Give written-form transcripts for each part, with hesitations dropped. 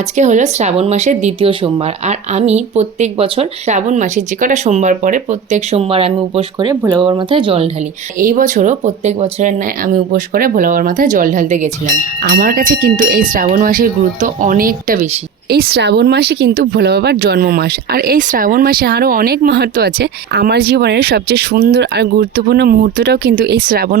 আজকে হলো শ্রাবণ মাসের দ্বিতীয় সোমবার। আর আমি প্রত্যেক বছর শ্রাবণ মাসের যে কটা সোমবার পরে প্রত্যেক সোমবার আমি উপোস করে ভোলা বাবার মাথায় জল ঢালি। এই বছরও প্রত্যেক বছরের ন্যায় আমি উপোস করে ভোলা বাবার মাথায় জল ঢালতে গেছিলাম। আমার কাছে কিন্তু এই শ্রাবণ মাসের গুরুত্ব অনেকটা বেশি। এই শ্রাবণ মাসে কিন্তু ভোলা বাবার জন্ম মাস, আর এই শ্রাবণ মাসে আরও অনেক মাহাত্ম্য আছে। আমার জীবনের সবচেয়ে সুন্দর আর গুরুত্বপূর্ণ মুহূর্তটাও কিন্তু এই শ্রাবণ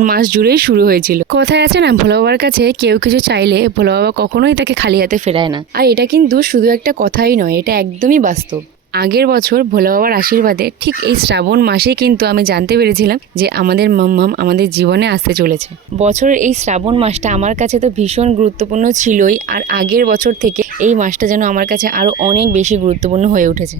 মাস জুড়েই শুরু হয়েছিল। কথায় আছে না, ভোলা বাবার কাছে কেউ কিছু চাইলে ভোলা বাবা কখনোই তাকে খালি হাতে ফেরায় না। আর এটা কিন্তু শুধু একটা কথাই নয়, এটা একদমই বাস্তব। আগের বছর ভোলা বাবার আশীর্বাদে ঠিক এই শ্রাবণ মাসে কিন্তু আমি জানতে পেরেছিলাম যে আমাদের মাম্মাম আমাদের জীবনে আসতে চলেছে। বছরের এই শ্রাবণ মাসটা আমার কাছে তো ভীষণ গুরুত্বপূর্ণ ছিলই, আর আগের বছর থেকে এই মাসটা যেন আমার কাছে আরও অনেক বেশি গুরুত্বপূর্ণ হয়ে উঠেছে।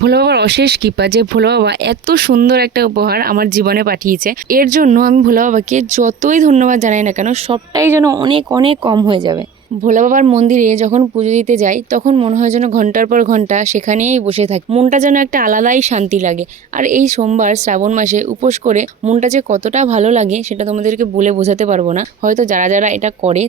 ভোলা বাবার অশেষ কৃপা যে ভোলা বাবা এত সুন্দর একটা উপহার আমার জীবনে পাঠিয়েছে। এর জন্য আমি ভোলা বাবাকে যতই ধন্যবাদ জানাই না কেন, সবটাই যেন অনেক অনেক কম হয়ে যাবে। ভোলা বাবার মন্দিরে যখন পুজো দিতে যাই তখন মনে হয় যেন ঘন্টার পর ঘন্টা সেখানেই বসে থাকি। মনটা যেন একটা আলাদাই শান্তি লাগে। আর এই সোমবার শ্রাবণ মাসে উপোস করে মনটা যে কতটা ভালো লাগে সেটা তোমাদেরকে বলে বোঝাতে পারবো না। হয়তো যারা যারা এটা করে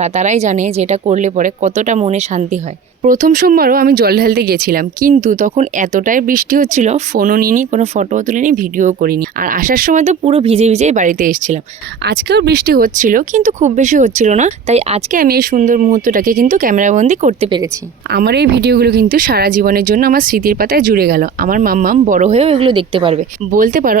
তারাই জানে যে এটা করলে পরে কতটা মনে শান্তি হয়। প্রথম সোমবারও আমি জল ঢালতে গেছিলাম, কিন্তু তখন এতটাই বৃষ্টি হচ্ছিল, ফোনও নিইনি, কোনো ফটোও তুলিনি, ভিডিও করিনি। আর আসার সময় তো পুরো ভিজে ভিজেই বাড়িতে এসেছিলাম। আজকেও বৃষ্টি হচ্ছিল, কিন্তু খুব বেশি হচ্ছিল না। তাই আজকে আমি এই সুন্দর মুহূর্তটাকে কিন্তু ক্যামেরাবন্দি করতে পেরেছি। আমার এই ভিডিওগুলো কিন্তু সারা জীবনের জন্য আমার স্মৃতির পাতায় জুড়ে গেল। আমার মাম্মাম বড় হয়েও এগুলো দেখতে পারবে। বলতে পারো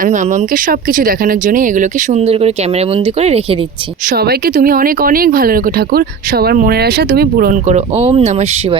আমি মাম্মামকে সব কিছু দেখানোর জন্য এগুলোকে সুন্দর করে ক্যামেরাবন্দি করে রেখে দিচ্ছি। সবাইকে তুমি অনেক অনেক ভালো রেখো ঠাকুর, সবার মনের আশা তুমি পূরণ করো। ওম নমঃ শিবায়।